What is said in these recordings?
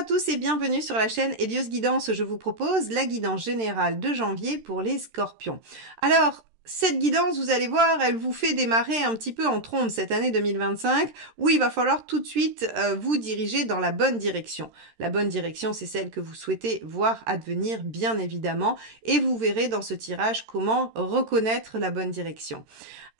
à tous et bienvenue sur la chaîne Hélios Guidance. Je vous propose la guidance générale de janvier pour les scorpions. Alors, cette guidance, vous allez voir, elle vous fait démarrer un petit peu en trombe cette année 2025 où il va falloir tout de suite vous diriger dans la bonne direction. La bonne direction, c'est celle que vous souhaitez voir advenir, bien évidemment, et vous verrez dans ce tirage comment reconnaître la bonne direction.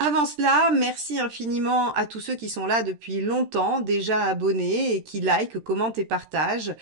Avant cela, merci infiniment à tous ceux qui sont là depuis longtemps, déjà abonnés et qui like, commentent et partagent.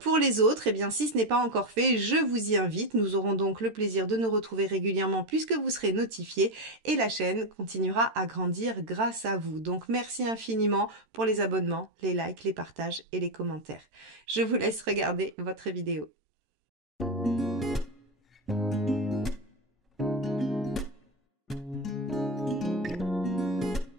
Pour les autres, eh bien, si ce n'est pas encore fait, je vous y invite. Nous aurons donc le plaisir de nous retrouver régulièrement puisque vous serez notifiés et la chaîne continuera à grandir grâce à vous. Donc, merci infiniment pour les abonnements, les likes, les partages et les commentaires. Je vous laisse regarder votre vidéo.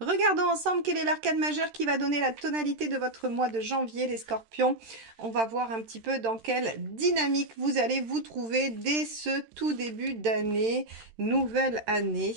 Regardons ensemble quel est l'arcane majeur qui va donner la tonalité de votre mois de janvier, les scorpions. On va voir un petit peu dans quelle dynamique vous allez vous trouver dès ce tout début d'année, nouvelle année,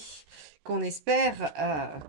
qu'on espère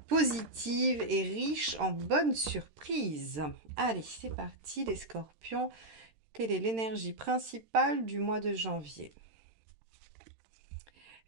positive et riche en bonnes surprises. Allez, c'est parti les scorpions. Quelle est l'énergie principale du mois de janvier ?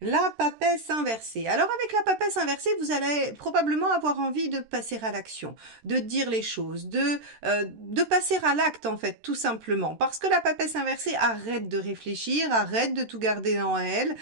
La papesse inversée. Alors avec la papesse inversée, vous allez probablement avoir envie de passer à l'action, de dire les choses, de passer à l'acte en fait, tout simplement. Parce que la papesse inversée arrête de réfléchir, arrête de tout garder en elle.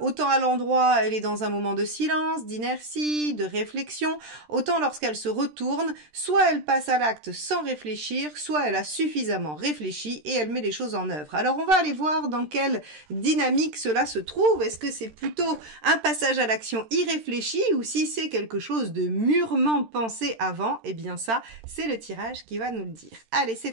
Autant à l'endroit, elle est dans un moment de silence, d'inertie, de réflexion. Autant lorsqu'elle se retourne, soit elle passe à l'acte sans réfléchir, soit elle a suffisamment réfléchi et elle met les choses en œuvre. Alors on va aller voir dans quelle dynamique cela se trouve. Est-ce que c'est plutôt un passage à l'action irréfléchi ou si c'est quelque chose de mûrement pensé avant? Eh bien ça, c'est le tirage qui va nous le dire. Allez, c'est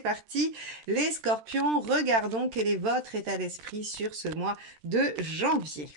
parti. Les scorpions, regardons quel est votre état d'esprit sur ce mois de janvier.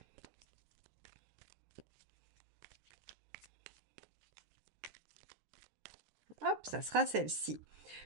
Hop, ça sera celle-ci.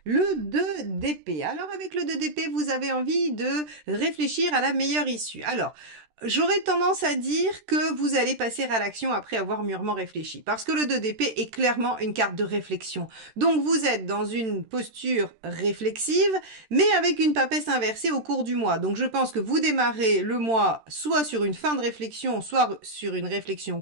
Le 2 d'épée. Alors avec le 2 d'épée, vous avez envie de réfléchir à la meilleure issue. Alors, j'aurais tendance à dire que vous allez passer à l'action après avoir mûrement réfléchi. Parce que le 2 d'épée est clairement une carte de réflexion. Donc vous êtes dans une posture réflexive, mais avec une papesse inversée au cours du mois. Donc je pense que vous démarrez le mois soit sur une fin de réflexion, soit sur une réflexion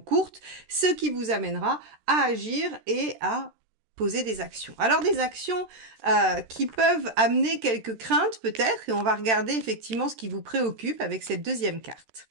courte, ce qui vous amènera à agir et à poser des actions. Alors des actions qui peuvent amener quelques craintes peut-être, et on va regarder effectivement ce qui vous préoccupe avec cette deuxième carte.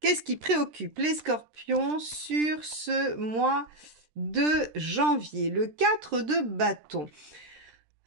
Qu'est-ce qui préoccupe les scorpions sur ce mois de janvier? Le 4 de bâton.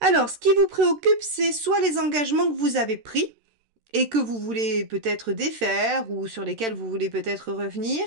Alors, ce qui vous préoccupe, c'est soit les engagements que vous avez pris et que vous voulez peut-être défaire ou sur lesquels vous voulez peut-être revenir,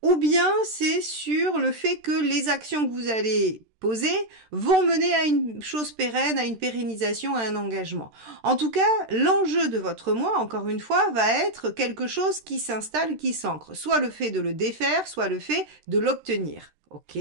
ou bien c'est sur le fait que les actions que vous allez poser vont mener à une chose pérenne, à une pérennisation, à un engagement. En tout cas, l'enjeu de votre mois, encore une fois, va être quelque chose qui s'installe, qui s'ancre. Soit le fait de le défaire, soit le fait de l'obtenir. Ok ?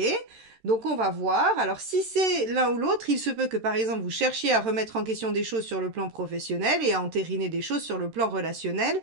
Donc on va voir. Alors si c'est l'un ou l'autre, il se peut que par exemple vous cherchiez à remettre en question des choses sur le plan professionnel et à entériner des choses sur le plan relationnel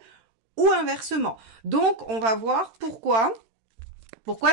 ou inversement. Donc on va voir pourquoi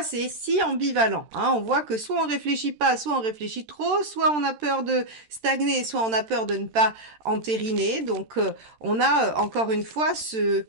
c'est si ambivalent. Hein, on voit que soit on réfléchit pas, soit on réfléchit trop, soit on a peur de stagner, soit on a peur de ne pas entériner. Donc on a encore une fois ce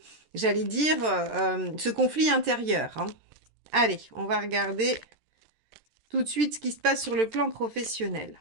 conflit intérieur. Hein. Allez, on va regarder tout de suite ce qui se passe sur le plan professionnel.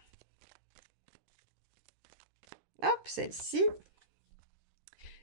Hop, celle-ci.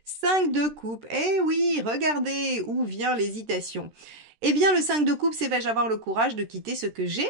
5 de coupe. Eh oui, regardez où vient l'hésitation. Eh bien, le 5 de coupe, c'est vais-je avoir le courage de quitter ce que j'ai,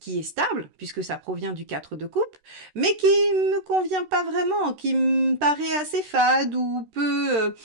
qui est stable, puisque ça provient du 4 de coupe, mais qui me convient pas vraiment, qui me paraît assez fade ou peu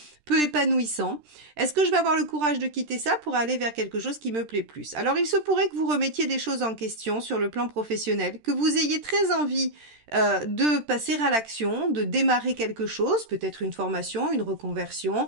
épanouissant. Est-ce que je vais avoir le courage de quitter ça pour aller vers quelque chose qui me plaît plus? Alors, il se pourrait que vous remettiez des choses en question sur le plan professionnel, que vous ayez très envie de passer à l'action, de démarrer quelque chose, peut-être une formation, une reconversion,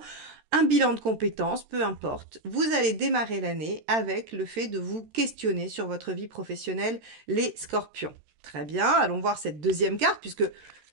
un bilan de compétences, peu importe. Vous allez démarrer l'année avec le fait de vous questionner sur votre vie professionnelle, les scorpions. Très bien, allons voir cette deuxième carte, puisque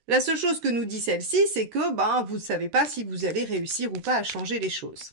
la seule chose que nous dit celle-ci, c'est que vous ne savez pas si vous allez réussir ou pas à changer les choses.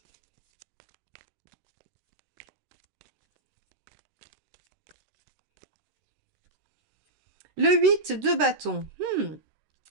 Le 8 de bâton.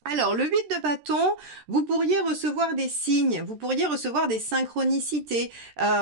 Alors, le 8 de bâton, vous pourriez recevoir des signes, vous pourriez recevoir des synchronicités,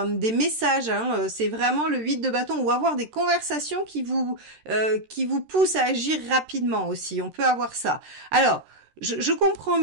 des messages, hein, c'est vraiment le 8 de bâton, ou avoir des conversations qui vous poussent à agir rapidement aussi, on peut avoir ça. Alors, je comprends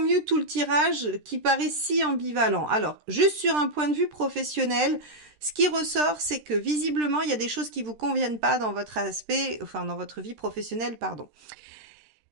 mieux tout le tirage qui paraît si ambivalent. Alors, juste sur un point de vue professionnel, ce qui ressort, c'est que visiblement, il y a des choses qui vous conviennent pas dans votre aspect, enfin dans votre vie professionnelle, pardon.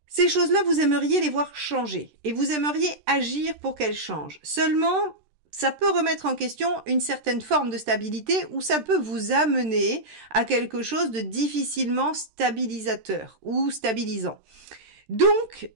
Ces choses-là, vous aimeriez les voir changer et vous aimeriez agir pour qu'elles changent. Seulement, ça peut remettre en question une certaine forme de stabilité ou ça peut vous amener à quelque chose de difficilement stabilisateur ou stabilisant. Donc,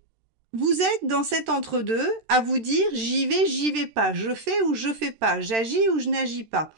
vous êtes dans cet entre-deux à vous dire j'y vais pas, je fais ou je fais pas, j'agis ou je n'agis pas.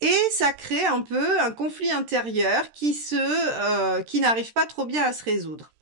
Et ça crée un peu un conflit intérieur qui n'arrive pas trop bien à se résoudre.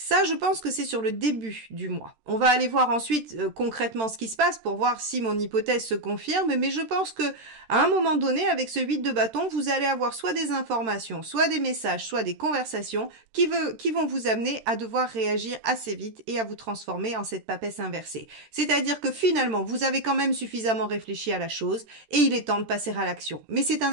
Ça, je pense que c'est sur le début du mois. On va aller voir ensuite concrètement ce qui se passe pour voir si mon hypothèse se confirme, mais je pense que à un moment donné, avec ce 8 de bâton, vous allez avoir soit des informations, soit des messages, soit des conversations qui vont vous amener à devoir réagir assez vite et à vous transformer en cette papesse inversée. C'est-à-dire que finalement, vous avez quand même suffisamment réfléchi à la chose et il est temps de passer à l'action. Mais c'est un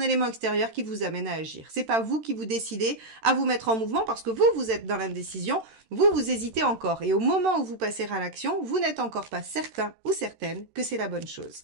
élément extérieur qui vous amène à agir. C'est pas vous qui vous décidez à vous mettre en mouvement parce que vous êtes dans l'indécision. Vous hésitez encore et au moment où vous passez à l'action, vous n'êtes encore pas certain ou certaine que c'est la bonne chose.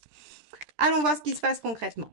Allons voir ce qui se passe concrètement.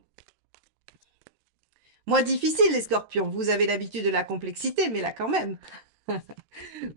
Moi, difficile les scorpions, vous avez l'habitude de la complexité, mais là quand même,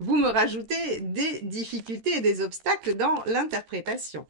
vous me rajoutez des difficultés et des obstacles dans l'interprétation.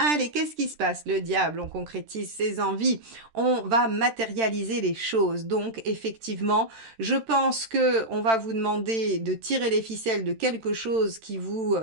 Allez, qu'est-ce qui se passe? Le diable, on concrétise ses envies, on va matérialiser les choses. Donc, effectivement, je pense que on va vous demander de tirer les ficelles de quelque chose qui vous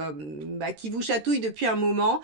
chatouille depuis un moment,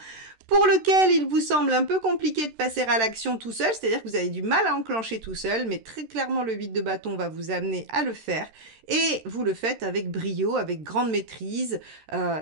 pour lequel il vous semble un peu compliqué de passer à l'action tout seul, c'est-à-dire que vous avez du mal à enclencher tout seul, mais très clairement le 8 de bâton va vous amener à le faire, et vous le faites avec brio, avec grande maîtrise,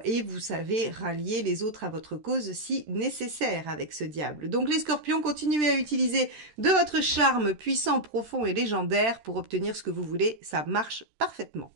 et vous savez rallier les autres à votre cause si nécessaire avec ce diable. Donc les scorpions, continuez à utiliser de votre charme puissant, profond et légendaire pour obtenir ce que vous voulez, ça marche parfaitement.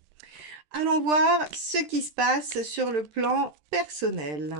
Allons voir ce qui se passe sur le plan personnel.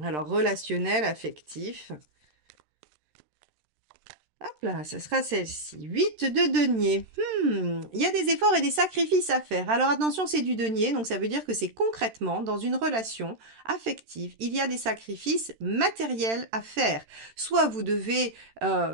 Alors, relationnel, affectif. Hop là, ce sera celle-ci. 8 de denier. Il y a des efforts et des sacrifices à faire. Alors attention, c'est du denier, donc ça veut dire que c'est concrètement dans une relation affective. Il y a des sacrifices matériels à faire. Soit vous devez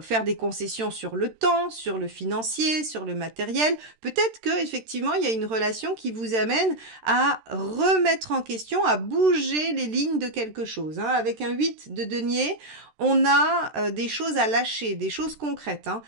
faire des concessions sur le temps, sur le financier, sur le matériel. Peut-être que effectivement, il y a une relation qui vous amène à remettre en question, à bouger les lignes de quelque chose. Hein. Avec un 8 de denier, on a des choses à lâcher, des choses concrètes. Hein.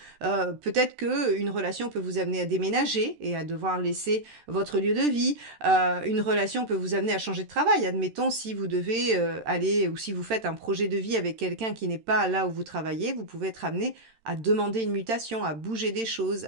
Peut-être qu'une relation peut vous amener à déménager et à devoir laisser votre lieu de vie. Une relation peut vous amener à changer de travail. Admettons, si vous devez aller ou si vous faites un projet de vie avec quelqu'un qui n'est pas là où vous travaillez, vous pouvez être amené à demander une mutation, à bouger des choses,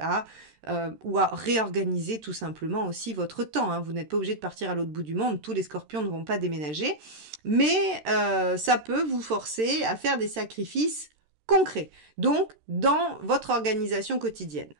ou à réorganiser tout simplement aussi votre temps. Hein. Vous n'êtes pas obligé de partir à l'autre bout du monde. Tous les scorpions ne vont pas déménager. Mais ça peut vous forcer à faire des sacrifices concrets, donc dans votre organisation quotidienne.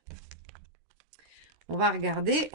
On va regarder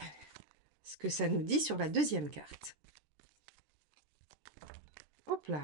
ce que ça nous dit sur la deuxième carte. Hop là.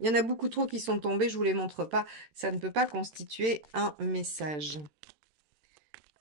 Il y en a beaucoup trop qui sont tombés, je ne vous les montre pas. Ça ne peut pas constituer un message.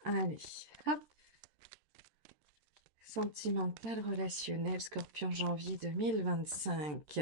Allez, hop. Sentimental, relationnel, Scorpion, janvier 2025.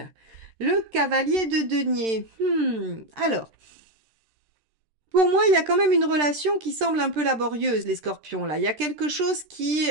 Le cavalier de denier. Alors, pour moi, il y a quand même une relation qui semble un peu laborieuse, les scorpions, là. Il y a quelque chose qui...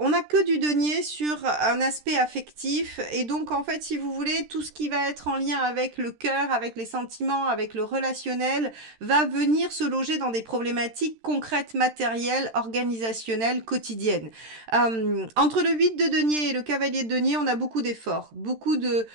on n'a que du denier sur un aspect affectif. Et donc, en fait, si vous voulez, tout ce qui va être en lien avec le cœur, avec les sentiments, avec le relationnel, va venir se loger dans des problématiques concrètes, matérielles, organisationnelles, quotidiennes. Entre le 8 de denier et le cavalier de denier, on a beaucoup d'efforts, beaucoup de...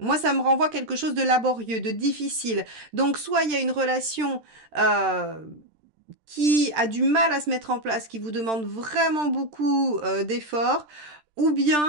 moi, ça me renvoie quelque chose de laborieux, de difficile. Donc, soit il y a une relation qui a du mal à se mettre en place, qui vous demande vraiment beaucoup d'efforts, ou bien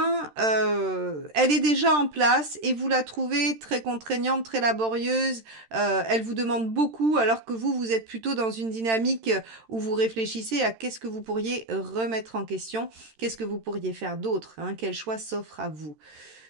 elle est déjà en place et vous la trouvez très contraignante, très laborieuse, elle vous demande beaucoup alors que vous êtes plutôt dans une dynamique où vous réfléchissez à qu'est-ce que vous pourriez remettre en question, qu'est-ce que vous pourriez faire d'autre, hein, quel choix s'offre à vous.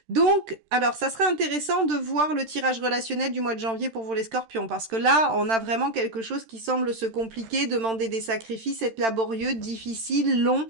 Donc, alors, ça serait intéressant de voir le tirage relationnel du mois de janvier pour vous les scorpions, parce que là, on a vraiment quelque chose qui semble se compliquer, demander des sacrifices, être laborieux, difficile, long.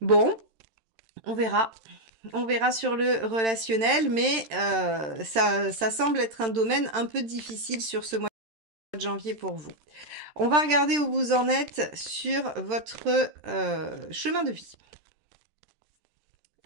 Bon, on verra. On verra sur le relationnel, mais ça semble être un domaine un peu difficile sur ce mois de janvier pour vous. On va regarder où vous en êtes sur votre chemin de vie.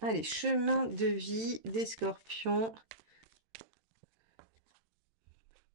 Allez, chemin de vie des scorpions.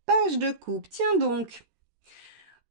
Page de coupe. Tiens donc.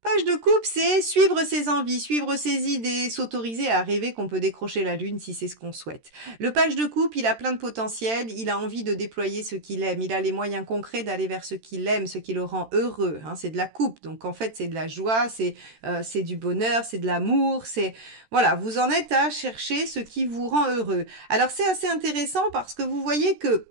Page de coupe, c'est suivre ses envies, suivre ses idées, s'autoriser à rêver qu'on peut décrocher la lune si c'est ce qu'on souhaite. Le page de coupe, il a plein de potentiel, il a envie de déployer ce qu'il aime, il a les moyens concrets d'aller vers ce qu'il aime, ce qui le rend heureux. Hein, c'est de la coupe, donc en fait c'est de la joie, c'est du bonheur, c'est de l'amour, c'est voilà, vous en êtes à chercher ce qui vous rend heureux. Alors c'est assez intéressant parce que vous voyez que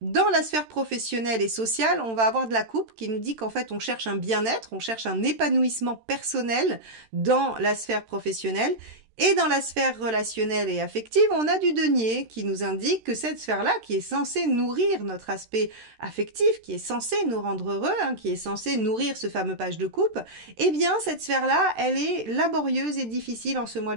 dans la sphère professionnelle et sociale, on va avoir de la coupe qui nous dit qu'en fait, on cherche un bien-être, on cherche un épanouissement personnel dans la sphère professionnelle. Et dans la sphère relationnelle et affective, on a du denier qui nous indique que cette sphère-là, qui est censée nourrir notre aspect affectif, qui est censée nous rendre heureux, hein, qui est censée nourrir ce fameux page de coupe, eh bien, cette sphère-là, elle est laborieuse et difficile en ce mois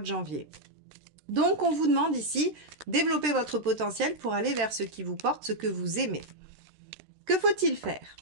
de janvier. Donc, on vous demande ici, développez votre potentiel pour aller vers ce qui vous porte, ce que vous aimez. Que faut-il faire ?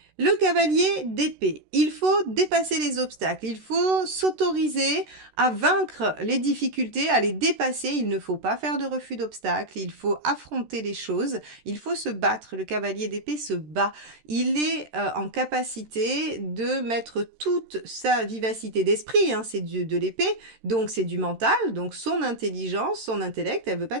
Le cavalier d'épée, il faut dépasser les obstacles, il faut s'autoriser à vaincre les difficultés, à les dépasser, il ne faut pas faire de refus d'obstacles, il faut affronter les choses, il faut se battre, le cavalier d'épée se bat, il est en capacité de mettre toute sa vivacité d'esprit, hein, c'est de l'épée, donc c'est du mental, donc son intelligence, son intellect, elle ne veut pas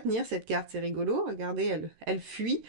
tenir cette carte, c'est rigolo, regardez, elle fuit,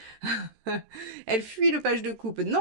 elle fuit le page de coupe, non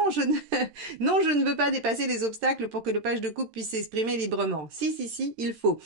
non, je ne veux pas dépasser les obstacles pour que le page de coupe puisse s'exprimer librement. Si, il faut.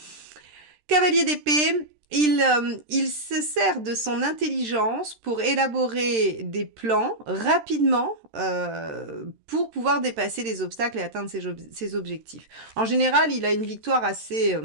Cavalier d'épée, il se sert de son intelligence pour élaborer des plans rapidement pour pouvoir dépasser les obstacles et atteindre ses objectifs. En général, il a une victoire assez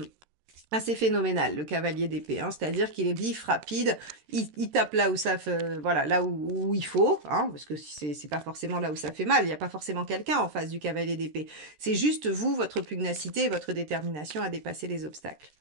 phénoménal, le cavalier d'épée, hein, c'est-à-dire qu'il est vif, rapide, il tape là où ça fait, voilà, là où il faut, hein, parce que c'est pas forcément là où ça fait mal, il n'y a pas forcément quelqu'un en face du cavalier d'épée, c'est juste vous, votre pugnacité et votre détermination à dépasser les obstacles.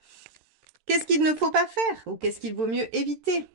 Qu'est-ce qu'il ne faut pas faire ou qu'est-ce qu'il vaut mieux éviter?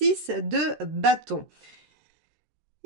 6 de bâton.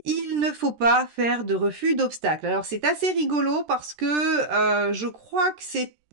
Il ne faut pas faire de refus d'obstacles. Alors c'est assez rigolo parce que je crois que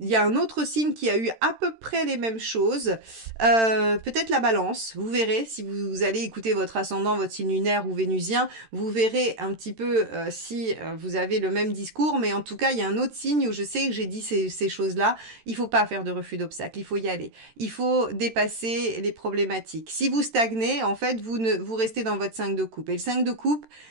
il y a un autre signe qui a eu à peu près les mêmes choses. Peut-être la balance. Vous verrez si vous allez écouter votre ascendant, votre signe lunaire ou vénusien, vous verrez un petit peu si vous avez le même discours. Mais en tout cas, il y a un autre signe où je sais que j'ai dit ces choses-là. Il ne faut pas faire de refus d'obstacles. Il faut y aller. Il faut dépasser les problématiques. Si vous stagnez, en fait, vous restez dans votre 5 de coupe. Et le 5 de coupe,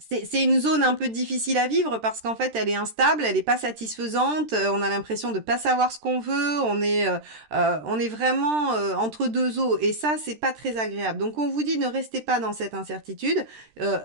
c'est une zone un peu difficile à vivre parce qu'en fait elle est instable, elle n'est pas satisfaisante, on a l'impression de pas savoir ce qu'on veut, on est vraiment entre deux eaux et ça c'est pas très agréable. Donc on vous dit ne restez pas dans cette incertitude,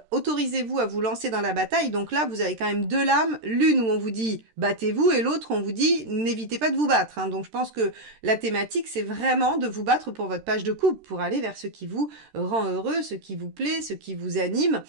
autorisez-vous à vous lancer dans la bataille. Donc là vous avez quand même deux lames, l'une où on vous dit battez-vous et l'autre on vous dit n'évitez pas de vous battre. Hein. Donc je pense que la thématique c'est vraiment de vous battre pour votre page de coupe, pour aller vers ce qui vous rend heureux, ce qui vous plaît, ce qui vous anime.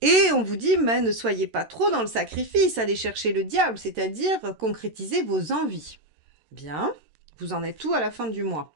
Et on vous dit, mais ne soyez pas trop dans le sacrifice, allez chercher le diable, c'est-à-dire concrétiser vos envies. Bien, vous en êtes où à la fin du mois?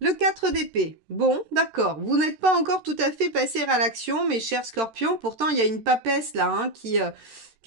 Le 4 d'épée. Bon, d'accord. Vous n'êtes pas encore tout à fait passé à l'action, mes chers scorpions. Pourtant, il y a une papesse là hein, qui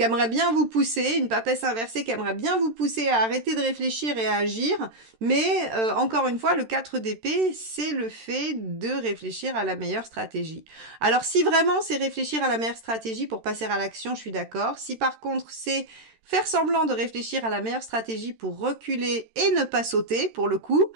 aimerait bien vous pousser, une papesse inversée qui aimerait bien vous pousser à arrêter de réfléchir et à agir. Mais encore une fois, le 4 d'épée, c'est le fait de réfléchir à la meilleure stratégie. Alors si vraiment c'est réfléchir à la meilleure stratégie pour passer à l'action, je suis d'accord. Si par contre c'est faire semblant de réfléchir à la meilleure stratégie pour reculer et ne pas sauter, pour le coup,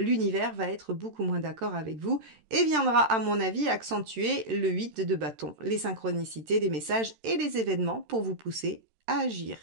l'univers va être beaucoup moins d'accord avec vous et viendra, à mon avis, accentuer le 8 de bâton, les synchronicités, les messages et les événements pour vous pousser à agir.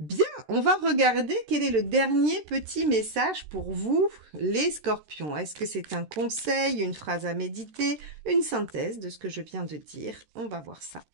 Bien, on va regarder quel est le dernier petit message pour vous, les scorpions. Est-ce que c'est un conseil, une phrase à méditer, une synthèse de ce que je viens de dire? On va voir ça.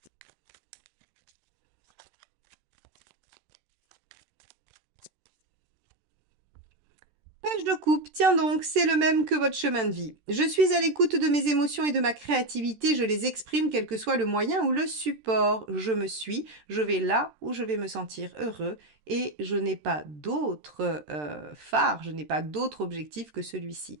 Page de coupe, tiens donc, c'est le même que votre chemin de vie. Je suis à l'écoute de mes émotions et de ma créativité, je les exprime quel que soit le moyen ou le support. Je me suis, je vais là où je vais me sentir heureux et je n'ai pas d'autre phare, je n'ai pas d'autre objectif que celui-ci.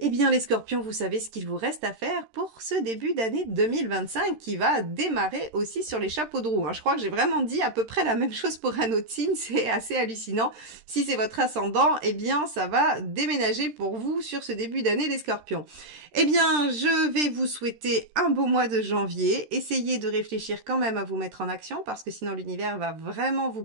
Eh bien les scorpions, vous savez ce qu'il vous reste à faire pour ce début d'année 2025 qui va démarrer aussi sur les chapeaux de roue. Je crois que j'ai vraiment dit à peu près la même chose pour un autre signe, c'est assez hallucinant. Si c'est votre ascendant, eh bien ça va déménager pour vous sur ce début d'année les scorpions. Eh bien je vais vous souhaiter un beau mois de janvier. Essayez de réfléchir quand même à vous mettre en action parce que sinon l'univers va vraiment vous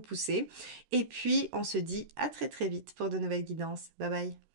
pousser. Et puis on se dit à très très vite pour de nouvelles guidances. Bye bye.